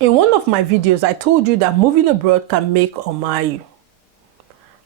In one of my videos, I told you that moving abroad can make or mar you.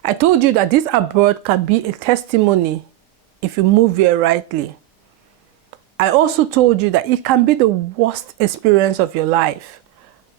I told you that this abroad can be a testimony if you move here rightly. I also told you that it can be the worst experience of your life.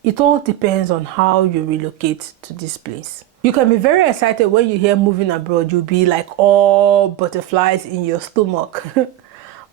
It all depends on how you relocate to this place. You can be very excited when you hear moving abroad. You'll be like all butterflies in your stomach.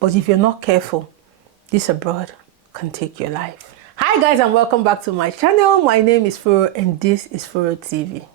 But if you're not careful, this abroad can take your life. Hi guys, and welcome back to my channel. My name is Furo and this is Furo TV.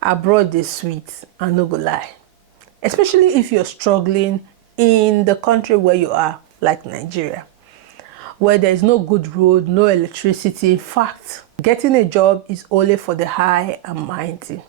Abroad is sweet, and no go lie. Especially if you're struggling in the country where you are, like Nigeria, where there is no good road, no electricity. In fact, getting a job is only for the high and mighty.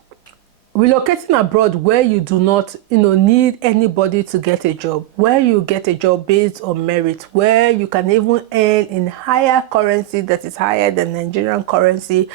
Relocating abroad where you do not need anybody to get a job, where you get a job based on merit, where you can even earn in higher currency that is higher than Nigerian currency,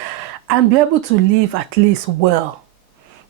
and be able to live at least well,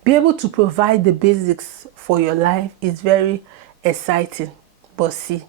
be able to provide the basics for your life is very exciting. But see,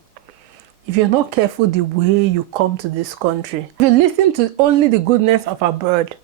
if you're not careful the way you come to this country, if you listen to only the goodness of abroad,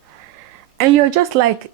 and you're just like,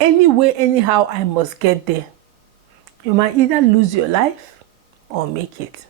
anyway, anyhow, I must get there, you might either lose your life or make it.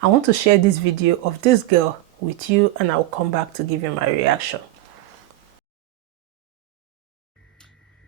I want to share this video of this girl with you, and I'll come back to give you my reaction.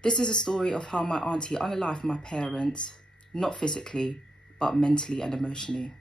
This is a story of how my auntie unalived my parents, not physically, but mentally and emotionally.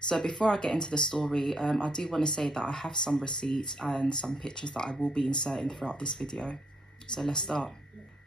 So before I get into the story, I do want to say that I have some receipts and some pictures that I will be inserting throughout this video. So let's start.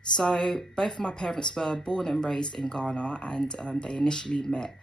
So both of my parents were born and raised in Ghana, and they initially met,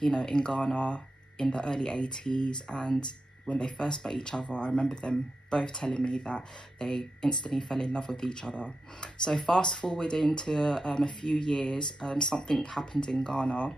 in Ghana in the early 80s. And when they first met each other, I remember them both telling me that they instantly fell in love with each other. So fast forward into a few years, something happened in Ghana.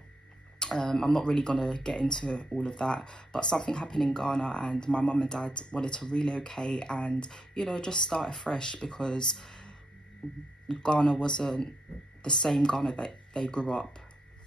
I'm not really going to get into all of that, but something happened in Ghana and my mum and dad wanted to relocate and, just start afresh, because Ghana wasn't the same Ghana that they grew up,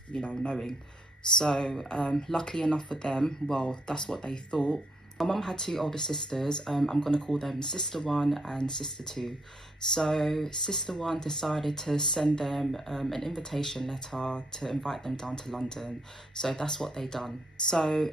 knowing. So luckily enough for them, well, that's what they thought. My mum had two older sisters. I'm going to call them Sister 1 and Sister 2. So Sister 1 decided to send them an invitation letter to invite them down to London. So that's what they done. So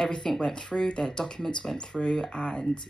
everything went through, their documents went through, and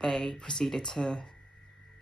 they proceeded to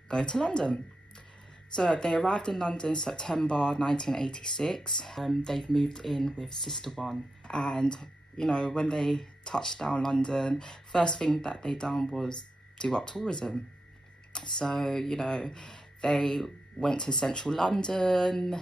go to London. So they arrived in London September 1986. They've moved in with Sister 1. And, when they touched down London, first thing that they done was do up tourism. So, they went to central London,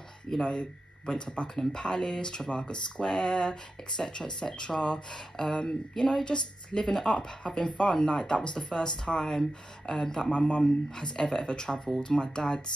went to Buckingham Palace, Trafalgar Square, etc., etc. Just living it up, having fun. Like, that was the first time that my mum has ever travelled. My dad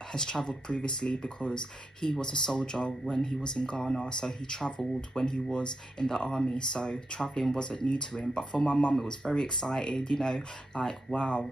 has travelled previously because he was a soldier when he was in Ghana, so he travelled when he was in the army, so travelling wasn't new to him. But for my mum, it was very excited, like, wow,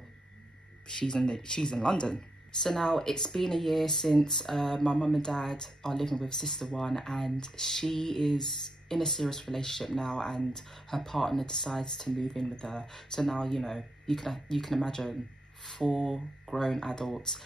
she's in London. So now it's been a year since my mum and dad are living with Sister 1, and she is in a serious relationship now, and her partner decides to move in with her. So now, you can imagine 4 grown adults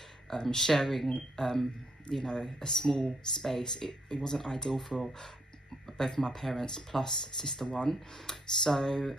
sharing a small space. It wasn't ideal for both my parents plus Sister 1. So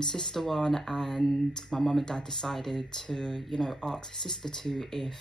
Sister 1 and my mum and dad decided to ask Sister 2 if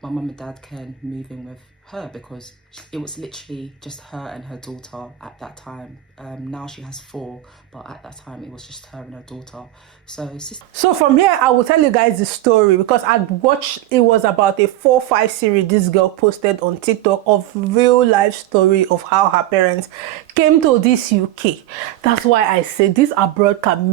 my mum and dad can move in with her, because it was literally just her and her daughter at that time. Now she has 4, but at that time it was just her and her daughter. So from here, I will tell you guys the story, because I'd watched, it was about a 4-5 series this girl posted on TikTok of real life story of how her parents came to this UK. That's why I say this abroad can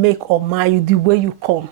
make or mar you. The way you come,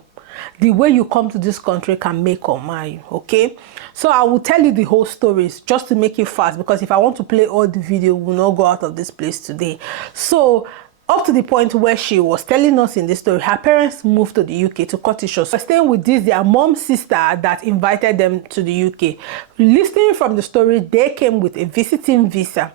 the way you come to this country can make or mar you. Okay, so I will tell you the whole stories just to make it fast, because if I want to play all the video, we will not go out of this place today. So up to the point where she was telling us in this story, her parents moved to the UK. To cut it short, so staying with this their mom's sister that invited them to the UK. Listening from the story, they came with a visiting visa.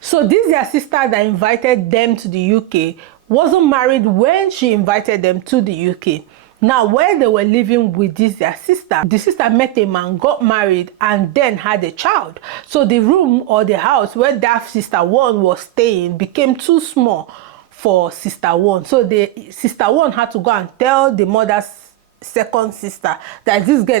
So this their sister that invited them to the UK wasn't married when she invited them to the UK. Now, when they were living with their sister, the sister met a man, got married, and then had a child. So the room or the house where that sister one was staying became too small for sister one. So the sister one had to go and tell the mother's second sister that this girl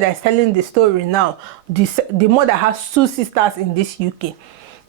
that is telling the story now, the mother has 2 sisters in this UK.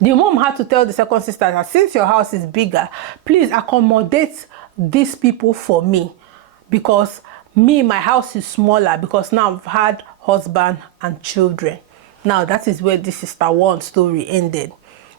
The mom had to tell the second sister that since your house is bigger, please accommodate these people for me, because my house is smaller, because now I've had husband and children. Now that is where this sister one story ended.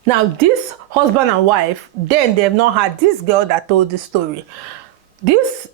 Now this husband and wife, then they've not had this girl that told this story. This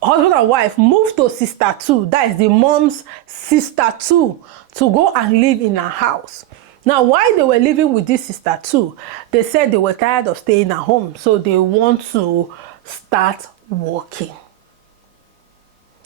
husband and wife moved to sister 2, that is the mom's sister 2, to go and live in her house. Now, while they were living with this sister 2, they said they were tired of staying at home, so they want to start working.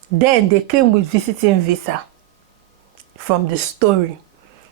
Then they came with visiting visa from the story.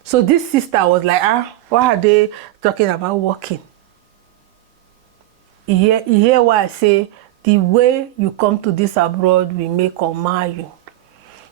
So this sister was like, why are they talking about working? You hear what I say? The way you come to this abroad will make or mar you.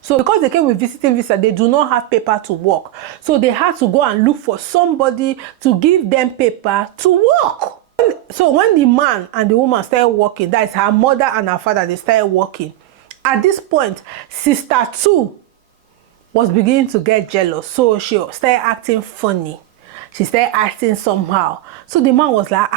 So because they came with visiting visa, they do not have paper to work. So they had to go and look for somebody to give them paper to work. So when the man and the woman started working, that is her mother and her father, they started working. At this point, sister 2 was beginning to get jealous. So she started acting funny. She started acting somehow. So the man was like,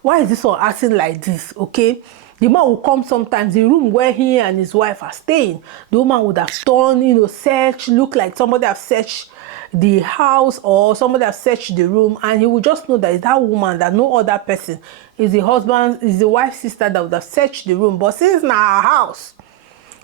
why is this one acting like this? Okay. The man will come sometimes, the room where he and his wife are staying, the woman would have done, search, look like somebody have searched the house or somebody have searched the room, and he would just know that it's that woman, that no other person is the husband, is the wife's sister that would have searched the room. But since now our house,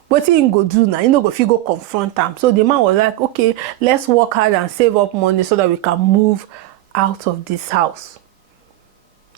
what he go do now? Go if you go confront them. So the man was like, okay, let's work hard and save up money so that we can move out of this house.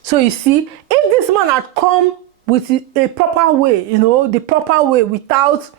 So you see, if this man had come with a proper way, the proper way, without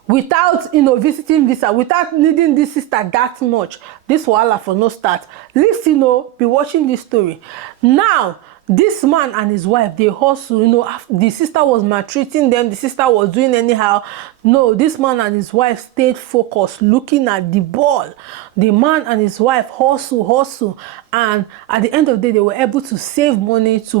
visiting visa, without needing this sister that much, this wahala for no start. Let's be watching this story. Now this man and his wife, they hustle, the sister was maltreating them, the sister was doing anyhow. No, this man and his wife stayed focused, looking at the ball. The man and his wife hustle, and at the end of the day, they were able to save money to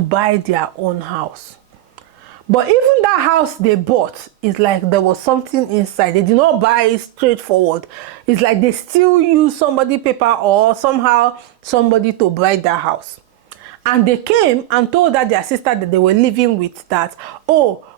buy their own house. But even that house they bought, it's like there was something inside. They did not buy it straightforward. It's like they still use somebody paper or somehow somebody to buy that house. And they came and told their sister that they were living with that,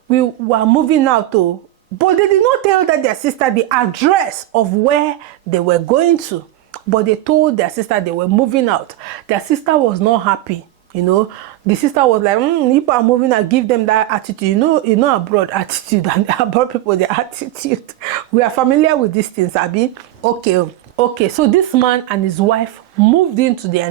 we were moving out too. But they did not tell their sister the address of where they were going to. But they told their sister they were moving out. Their sister was not happy. The sister was like, if I'm moving, I give them that attitude. Abroad attitude and abroad people, their attitude. We are familiar with these things, Abby. Okay. So this man and his wife moved into their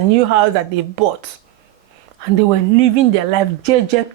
new house that they bought. And they were living their life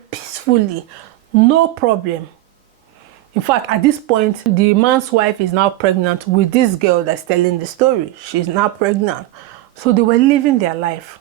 peacefully. No problem. In fact, at this point, the man's wife is now pregnant with this girl that's telling the story. She's now pregnant. So they were living their life.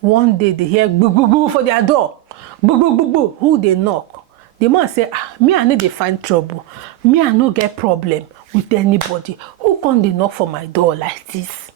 One day they hear boo boo boo for their door. Boo boo boo boo. Who they knock? The man say, me I know they find trouble. Me I no get problem with anybody. Who come they knock for my door like this?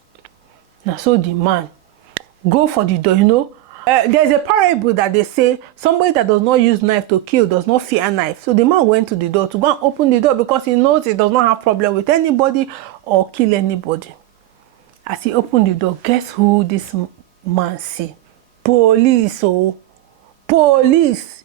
Now so the man go for the door, there's a parable that they say somebody that does not use knife to kill does not fear a knife. So the man went to the door to go and open the door because he knows he does not have problem with anybody or kill anybody. As he opened the door, guess who this man see? Police. Police.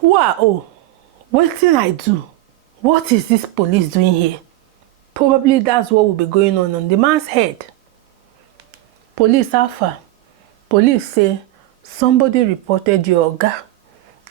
Wow. What did I do? What is this police doing here? Probably that's what will be going on the man's head. Police Alpha. Police say somebody reported your oga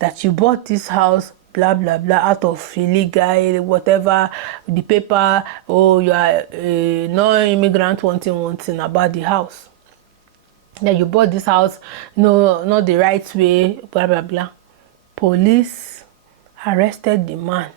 that you bought this house, blah blah blah, out of illegal whatever, the paper. You are a non-immigrant, wanting about the house. That you bought this house, not the right way, blah blah blah. Police arrested the man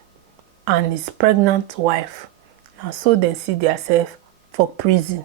and his pregnant wife. Now so they see themselves for prison.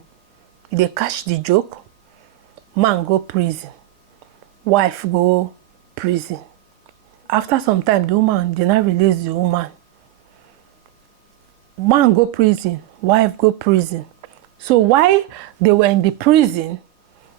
They catch the joke. Man go prison. Wife go prison. after some time, the woman did not release the woman. Man go prison, wife go prison. So while they were in the prison,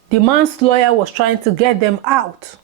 the man's lawyer was trying to get them out.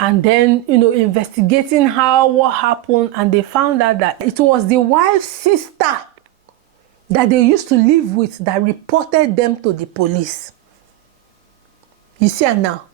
And then, investigating what happened, and they found out that it was the wife's sister that they used to live with that reported them to the police. You see her now?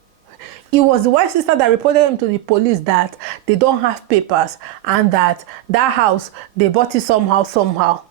It was the wife's sister that reported them to the police that they don't have papers and that house, they bought it somehow.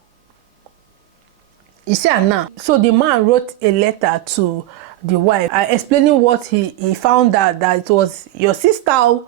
You see her now? So the man wrote a letter to the wife explaining what he found out, that it was your sister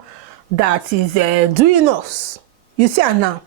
that is doing us. You see her now?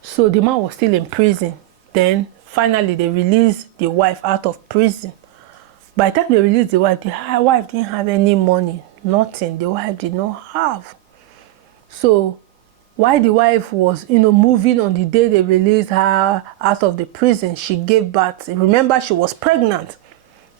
So the man was still in prison. Then finally they released the wife out of prison. By the time they released the wife didn't have any money, nothing. The wife did not have. So while the wife was, moving on the day they released her out of the prison, she gave birth. Remember, she was pregnant.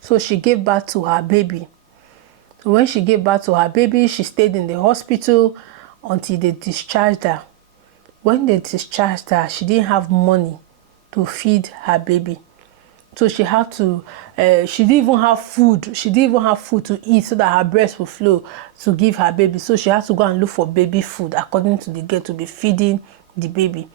So she gave birth to her baby. So when she gave birth to her baby, she stayed in the hospital until they discharged her. When they discharged her, she didn't have money to feed her baby. So she had to, she didn't even have food. She didn't even have food to eat so that her breast would flow to give her baby. So she had to go and look for baby food, according to the girl, to be feeding the baby.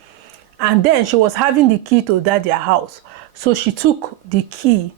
And then she was having the key to their house. So she took the key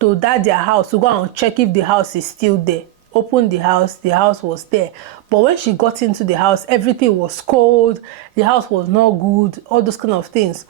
to their house to go and check if the house is still there. Opened the house was there. But when she got into the house, everything was cold. The house was not good, all those kind of things.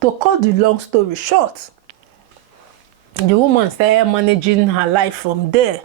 To cut the long story short, the woman started managing her life from there,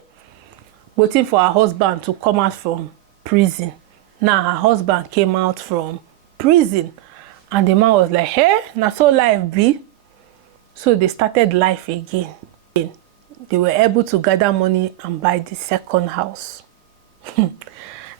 waiting for her husband to come out from prison. Now her husband came out from prison, and the man was like, hey, now so life be. So they started life again. They were able to gather money and buy the second house.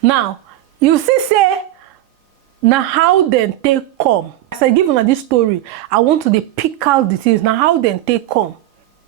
Now, you see, say, now how then take come? As I give you this story, I want to pick out the things. Now how then take come?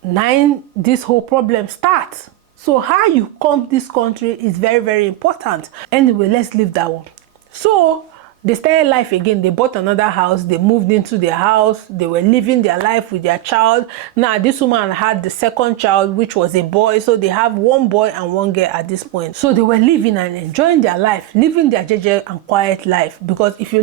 Now this whole problem starts. So how you come this country is very, very important. Anyway, let's leave that one. So they started life again. They bought another house. They moved into their house. They were living their life with their child. Now this woman had the second child, which was a boy. So they have one boy and one girl at this point. So they were living and enjoying their life, living their jeje and quiet life. Because if you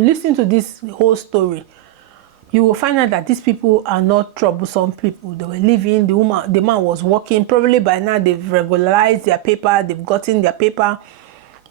listen to this whole story, you will find out that these people are not troublesome people. They were living, the man was working. Probably by now they've regularized their paper, they've gotten their paper.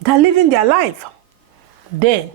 They're living their life. Then,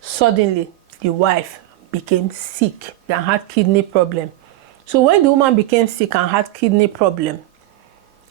suddenly, the wife became sick and had kidney problem. So when the woman became sick and had kidney problem,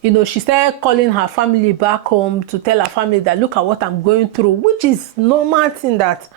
she started calling her family back home to tell her family that, look at what I'm going through, which is normal thing that,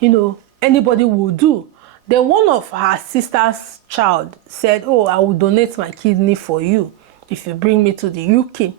anybody will do. Then one of her sister's child said, oh, I will donate my kidney for you if you bring me to the UK.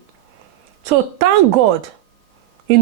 So thank God, they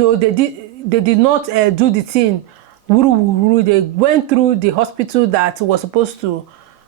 did not do the thing. They went through the hospital that was supposed to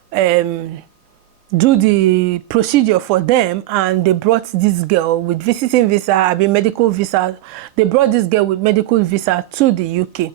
do the procedure for them, and they brought this girl with visiting visa, medical visa. They brought this girl with medical visa to the UK.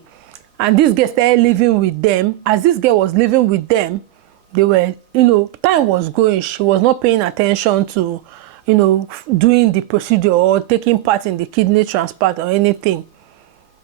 And this girl started living with them. As this girl was living with them, they were, time was going. She was not paying attention to, doing the procedure or taking part in the kidney transplant or anything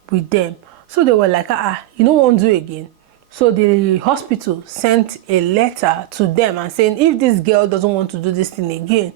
with them. So they were like, you don't want to do again. So the hospital sent a letter to them and saying, if this girl doesn't want to do this thing again,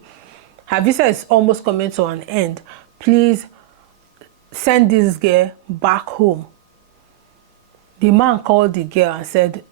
her visa is almost coming to an end, please send this girl back home. The man called the girl and said,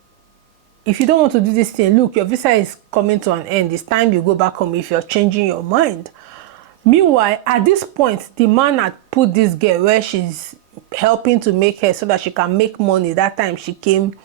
if you don't want to do this thing, look, your visa is coming to an end. It's time you go back home if you're changing your mind. Meanwhile, at this point, the man had put this girl where she's helping to make hair so that she can make money. That time she came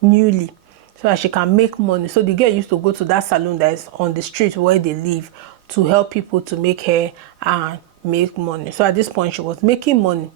newly, so that she can make money. So the girl used to go to that salon that is on the street where they live to help people to make hair and make money. So at this point, she was making money.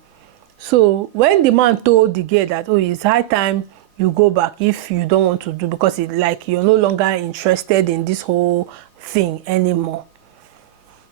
So when the man told the girl that, oh, it's high time you go back if you don't want to do, because it's like you're no longer interested in this whole thing anymore,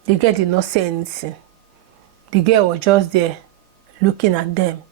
the girl did not say anything. The girl was just there looking at them,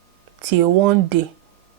till one day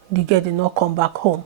the girl did not come back home.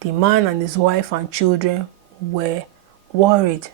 The man and his wife and children were worried.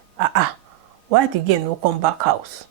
Why the girl no come back house?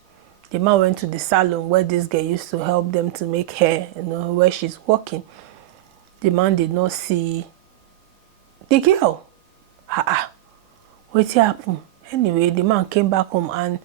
The man went to the salon where this girl used to help them to make hair, where she's working. The man did not see the girl. What happened? Anyway, the man came back home and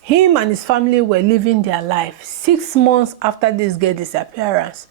him and his family were living their life. 6 months after this girl's disappearance,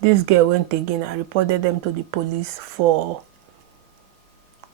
this girl went again and reported them to the police for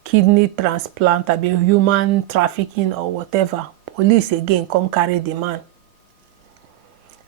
kidney transplant, human trafficking or whatever. Police again come carry the man.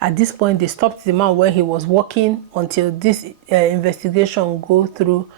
At this point, they stopped the man where he was working until this investigation go through.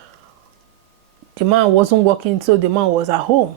The man wasn't working, so the man was at home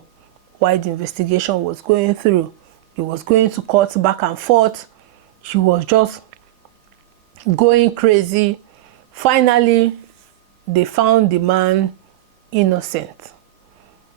while the investigation was going through. He was going to court back and forth. She was just going crazy. Finally, they found the man innocent.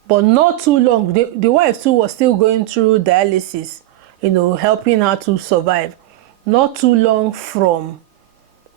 But not too long. The wife too was still going through dialysis, helping her to survive. Not too long from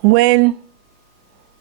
when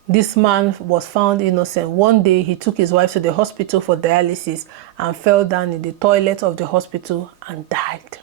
this man was found innocent. One day, he took his wife to the hospital for dialysis and fell down in the toilet of the hospital and died.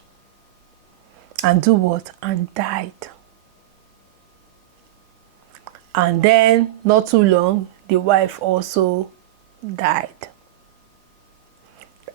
And do what? And died. And then, not too long, the wife also died.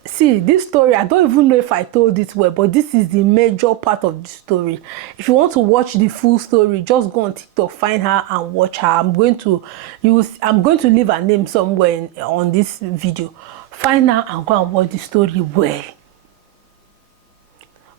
See, this story, I don't even know if I told it well, but this is the major part of the story. If you want to watch the full story, just go on TikTok, find her and watch her. I'm going to leave her name somewhere on this video. Find her and go and watch the story well.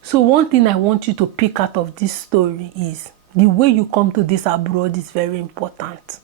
So one thing I want you to pick out of this story is the way you come to this abroad is very important.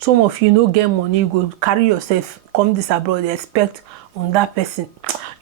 Some of you no get money, you go carry yourself, come this abroad, expect on that person.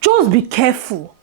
Just be careful.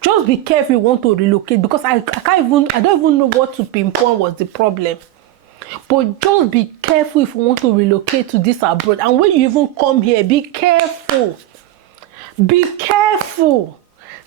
Just be careful you want to relocate, because I don't even know what to pinpoint was the problem. But just be careful if you want to relocate to this abroad. And when you even come here, be careful. Be careful.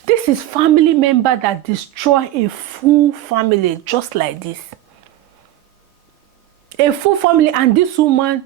This is family member that destroy a full family just like this. A full family, and this woman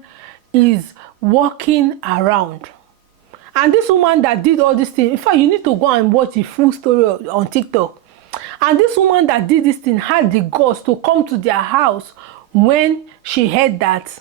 is walking around. And this woman that did all this thing, in fact, you need to go and watch the full story on TikTok. And this woman that did this thing had the guts to come to their house when she heard that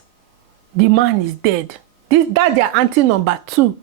the man is dead. That their auntie number 2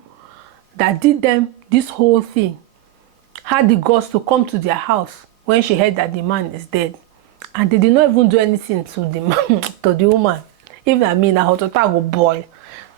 that did them this whole thing had the guts to come to their house when she heard that the man is dead. And they did not even do anything to the man, to the woman. Even I how to go boy,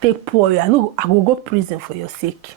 take poor, I will go prison for your sake.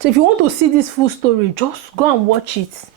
So if you want to see this full story, just go and watch it.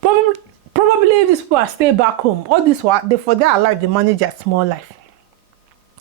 Probably if these people are stay back home, all this for their life, they manage their small life.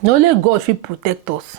Only God will protect us.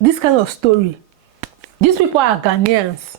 This kind of story, these people are Ghanaians.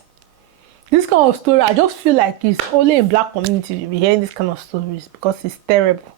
This kind of story, I just feel like it's only in black community you'll be hearing this kind of stories, because it's terrible.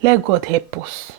Let God help us.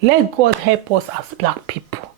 Let God help us as black people.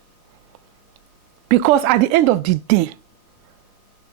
Because at the end of the day,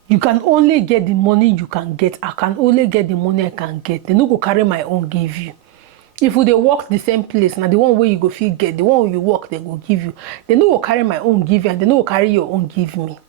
you can only get the money you can get. I can only get the money I can get. They no go carry my own give you. If they work the same place, now the one way you go feel get, the one where you work, they go give you. They no go carry my own give you, and they no go carry your own give me.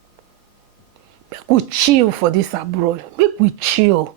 Make we chill for this abroad. Make we chill.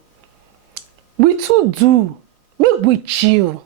We too do. Make we chill.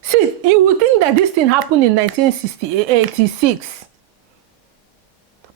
See, you would think that this thing happened in 1986.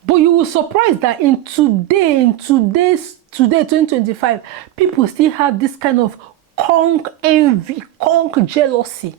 But you will surprise that in today, 2025, people still have this kind of conk envy, conk jealousy,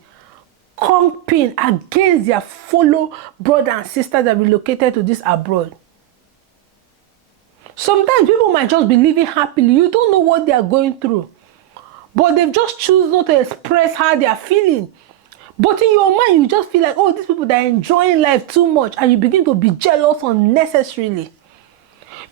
conk pain against their fellow brother and sister that relocated to this abroad. Sometimes people might just be living happily. You don't know what they are going through. But they've just chosen not to express how they are feeling. But in your mind, you just feel like, oh, these people, they're enjoying life too much. And you begin to be jealous unnecessarily.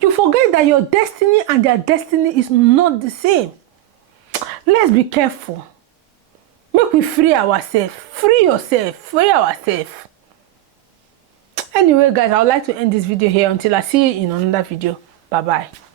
You forget that your destiny and their destiny is not the same. Let's be careful. Make we free ourselves. Free yourself. Free ourselves. Anyway, guys, I would like to end this video here until I see you in another video. Bye-bye.